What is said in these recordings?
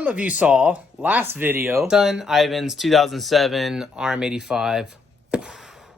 Some of you saw last video, Son Ivan's 2007 RM85.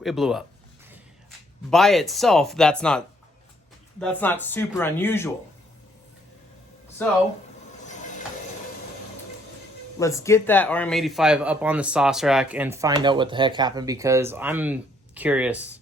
It blew up. By itself, that's not super unusual. So let's get that RM85 up on the sauce rack and find out what the heck happened, because I'm curious.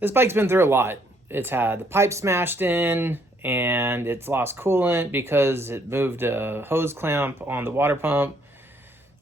This bike's been through a lot. It's had the pipe smashed in, and it's lost coolant because it moved a hose clamp on the water pump.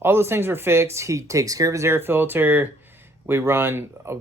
All those things were fixed. He takes care of his air filter. We run a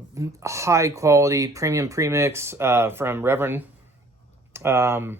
high quality premium premix from Reverend. I'm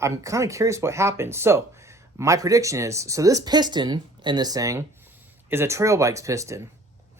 kind of curious what happened. So my prediction is, so this piston in this thing is a trail bike's piston.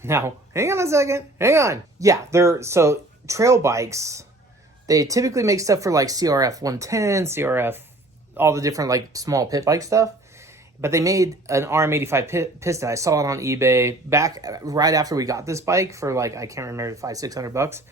Now, hang on a second, hang on. Yeah, so trail bikes, they typically make stuff for like CRF 110, CRF, all the different like small pit bike stuff. But they made an RM85 piston. I saw it on eBay back right after we got this bike for like, I can't remember, $500-600.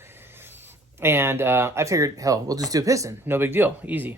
And I figured, hell, we'll just do a piston. No big deal, easy.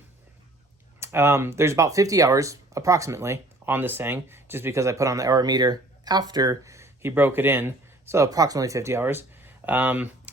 There's about 50 hours approximately on this thing, just because I put on the hour meter after he broke it in. So approximately 50 hours.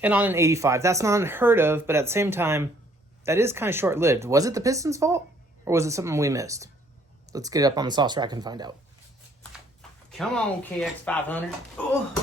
And on an 85, that's not unheard of, but at the same time, that is kind of short-lived. Was it the piston's fault, or was it something we missed? Let's get it up on the sauce rack and find out. Come on, KX500. Oh.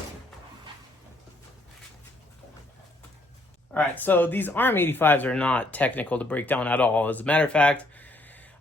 All right, so these RM85s are not technical to break down at all. As a matter of fact,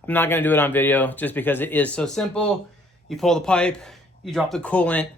I'm not going to do it on video just because it is so simple. You pull the pipe, you drop the coolant,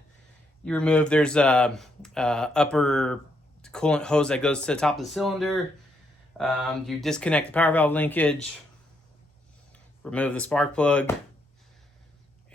you remove, there's a upper coolant hose that goes to the top of the cylinder. You disconnect the power valve linkage, remove the spark plug,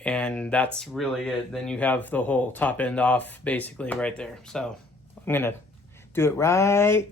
and that's really it. Then you have the whole top end off basically right there. So I'm going to do it right.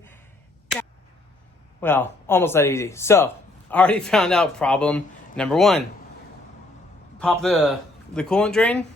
Well, almost that easy. So I already found out problem number one. Pop the coolant drain.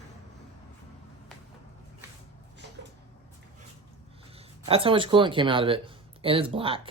That's how much coolant came out of it. And it's black.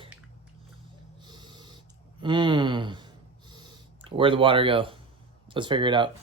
Where'd the water go? Let's figure it out.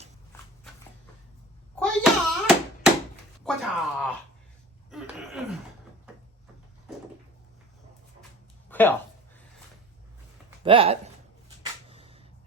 Well, that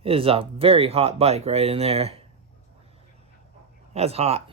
is a very hot bike right in there. That's hot.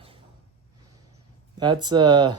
That's no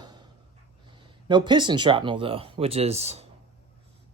piston shrapnel though, which is,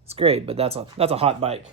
it's great, but that's a hot bike.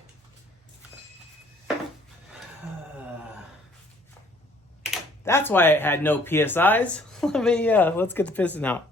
That's why it had no PSIs. Let's get the piston out.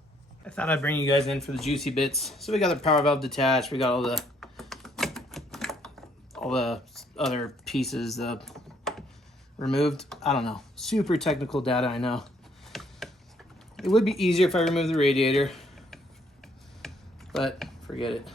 I thought I'd bring you guys in for the juicy bits. So we got the power valve detached. We got all the other pieces removed. I don't know. Super technical data, I know. It would be easier if I removed the radiator, but forget it.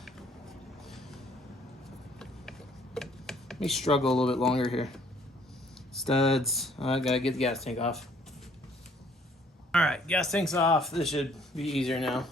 Let me struggle a little bit longer here. Studs. I gotta get the gas tank off. All right, gas tank's off. This should be easier now.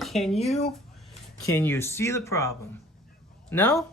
Can you see the problem? No?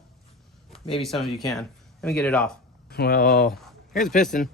Maybe some of you can. Let me get it off. Well, here's the piston.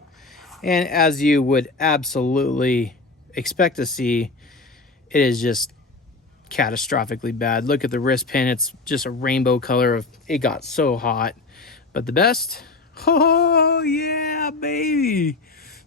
And as you would absolutely expect to see, it is just catastrophically bad. Look at the wrist pin. It's just a rainbow color of, it got so hot. But the best, oh yeah, baby.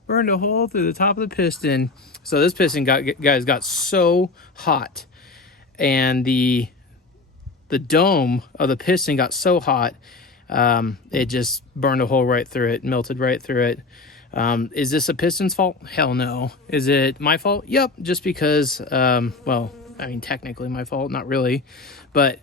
Burned a hole through the top of the piston. So this piston got so hot, and the dome of the piston got so hot, it just burned a hole right through it, melted right through it. Is this a piston's fault? Hell no. Is it my fault? Yep, just because, well, I mean, technically my fault, not really. But,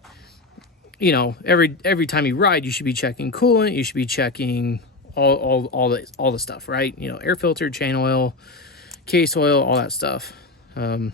you know, every time you ride, you should be checking coolant, you should be checking all the stuff, right? You know, air filter, chain oil, case oil, all that stuff. Yeah,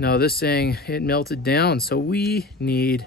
no, this thing, it melted down, so we need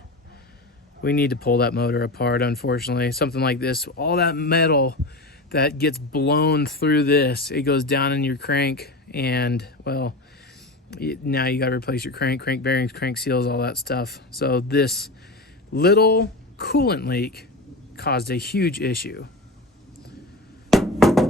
to pull that motor apart, unfortunately. Something like this, all that metal that gets blown through this, it goes down in your crank, and, well, now you got to replace your crank bearings, crank seals, all that stuff. So this little coolant leak caused a huge issue.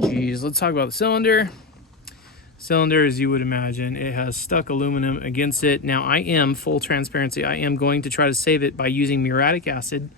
Geez, let's talk about the cylinder. Cylinder, as you would imagine, it has stuck aluminum against it. Now, I am, full transparency, I am going to try to save it by using muriatic acid.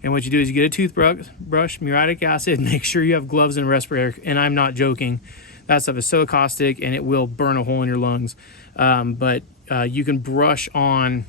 And what you do is you get a toothbrush, muriatic acid, make sure you have gloves and a respirator. And I'm not joking. That stuff is so caustic and it will burn a hole in your lungs. But you can brush on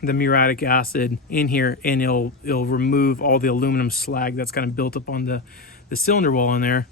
the muriatic acid in here and it'll remove all the aluminum slag that's kind of built up on the cylinder wall in there.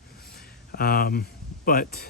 But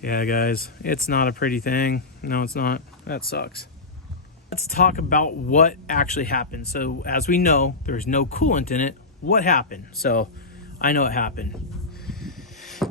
yeah, guys, it's not a pretty thing. No, it's not. That sucks. Let's talk about what actually happened. So as we know, there's no coolant in it. What happened? So I know what happened.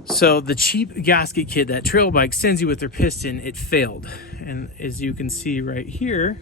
So the cheap gasket kit that trail bike sends you with their piston, it failed. And as you can see right here,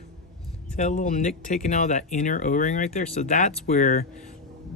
it's got a little nick taken out of that inner O-ring right there. So that's where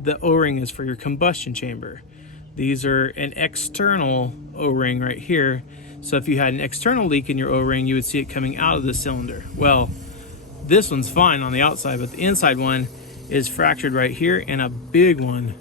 the O-ring is for your combustion chamber. These are an external O-ring right here. So if you had an external leak in your O-ring, you would see it coming out of the cylinder. Well, this one's fine on the outside, but the inside one is fractured right here and a big one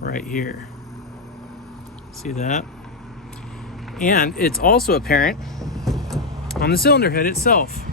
right here. See that? And it's also apparent on the cylinder head itself.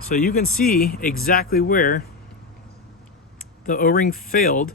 So you can see exactly where the O-ring failed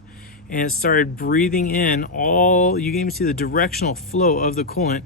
and it started breathing in all, you can even see the directional flow of the coolant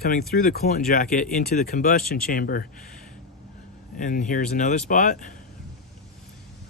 coming through the coolant jacket into the combustion chamber. And here's another spot.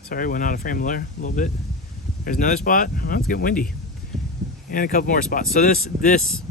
Sorry, went out of frame there a little bit. There's another spot. Oh, it's getting windy. And a couple more spots. So this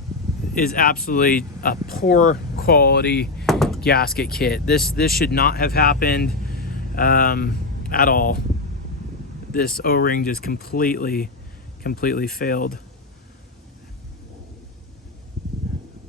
is absolutely a poor quality gasket kit. This should not have happened at all. This O-ring just completely failed.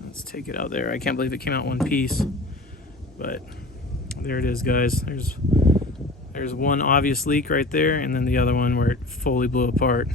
Let's take it out there. I can't believe it came out one piece, but there it is, guys. There's one obvious leak right there, and then the other one where it fully blew apart.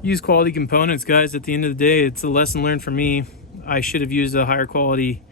Use quality components, guys. At the end of the day, it's a lesson learned for me. I should have used a higher quality.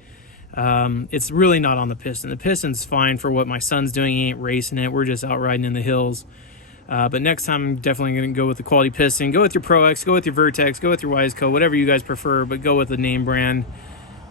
It's really not on the piston. The piston's fine for what my son's doing. He ain't racing it. We're just out riding in the hills. But next time, I'm definitely going to go with the quality piston. Go with your Pro X, go with your Vertex, go with your Wiseco, whatever you guys prefer, but go with the name brand,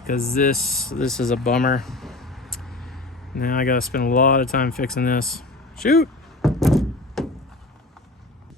because this is a bummer. Now I got to spend a lot of time fixing this. Shoot!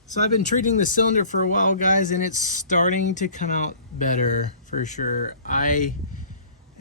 So I've been treating the cylinder for a while, guys, and it's starting to come out better for sure. I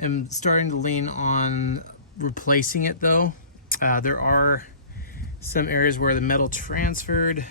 am starting to lean on replacing it though. There are some areas where the metal transferred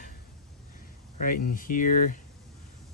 right in here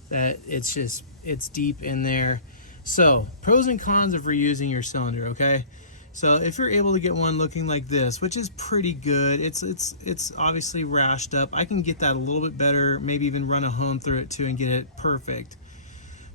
that it's deep in there. So pros and cons of reusing your cylinder, okay? So if you're able to get one looking like this, which is pretty good, it's obviously rashed up. I can get that a little bit better, maybe even run a hone through it too and get it perfect.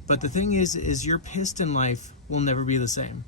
But the thing is your piston life will never be the same.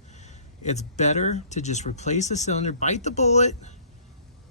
It's better to just replace the cylinder, bite the bullet,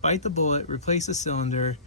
replace the cylinder,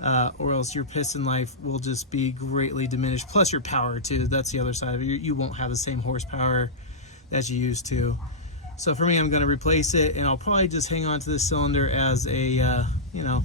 or else your piston life will just be greatly diminished. Plus your power too. That's the other side of it. You won't have the same horsepower that you used to. So for me, I'm going to replace it, and I'll probably just hang on to this cylinder as a, you know,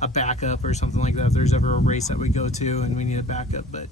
a backup or something like that. If there's ever a race that we go to and we need a backup, but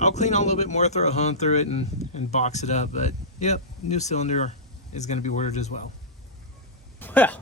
I'll clean a little bit more, throw a hone through it, and box it up. But yep, new cylinder is going to be ordered as well. Well,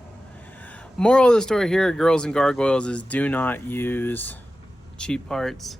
moral of the story here, girls and gargoyles, is do not use cheap parts.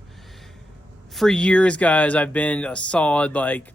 For years, guys, I've been a solid like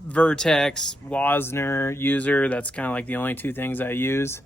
Vertex, Wasner user. That's kind of like the only two things I use.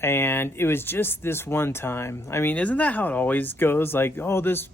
And it was just this one time. I mean, isn't that how it always goes? Like, oh, this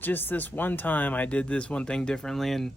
one time I did this one thing differently, and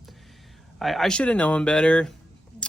I should have known better.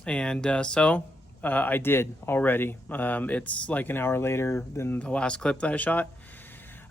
And so I did already. It's like an hour later than the last clip that I shot.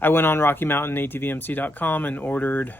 I went on RockyMountainATVMC.com and ordered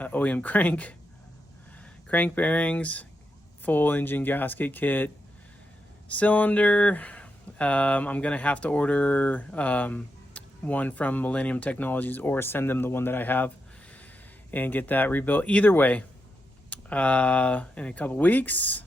OEM crank bearings, full engine gasket kit, cylinder. I'm gonna have to order one from Millennium Technologies or send them the one that I have and get that rebuilt. Either way, in a couple weeks,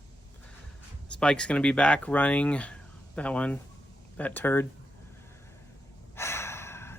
this bike's gonna be back running. That turd.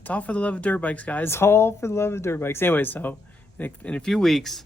It's all for the love of dirt bikes, guys. All for the love of dirt bikes. Anyway, so in a few weeks,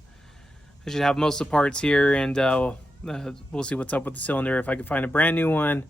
I should have most of the parts here, and we'll see what's up with the cylinder. If I can find a brand new one,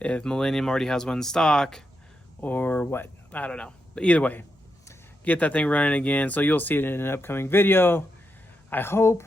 if Millennium already has one in stock, or what. I don't know. But either way, get that thing running again, so you'll see it in an upcoming video. I hope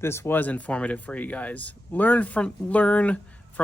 this was informative for you guys. Learn from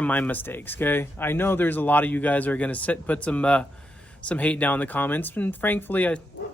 my mistakes, okay? I know there's a lot of you guys are gonna put some hate down in the comments, and frankly,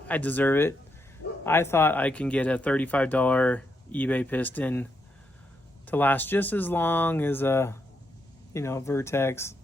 I deserve it. I thought I can get a $35 eBay piston to last just as long as a, Vertex,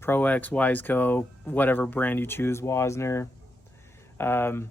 Pro X, Wiseco, whatever brand you choose, Wasner. I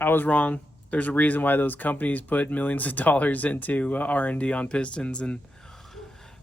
was wrong. There's a reason why those companies put millions of dollars into R&D on pistons, and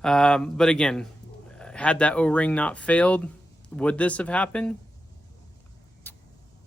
but again, had that O-ring not failed, would this have happened?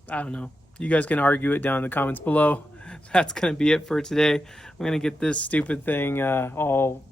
I don't know. You guys can argue it down in the comments below. That's going to be it for today. I'm going to get this stupid thing all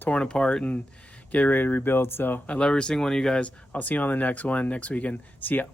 torn apart and get ready to rebuild. So I love every single one of you guys. I'll see you on the next one next weekend. See ya.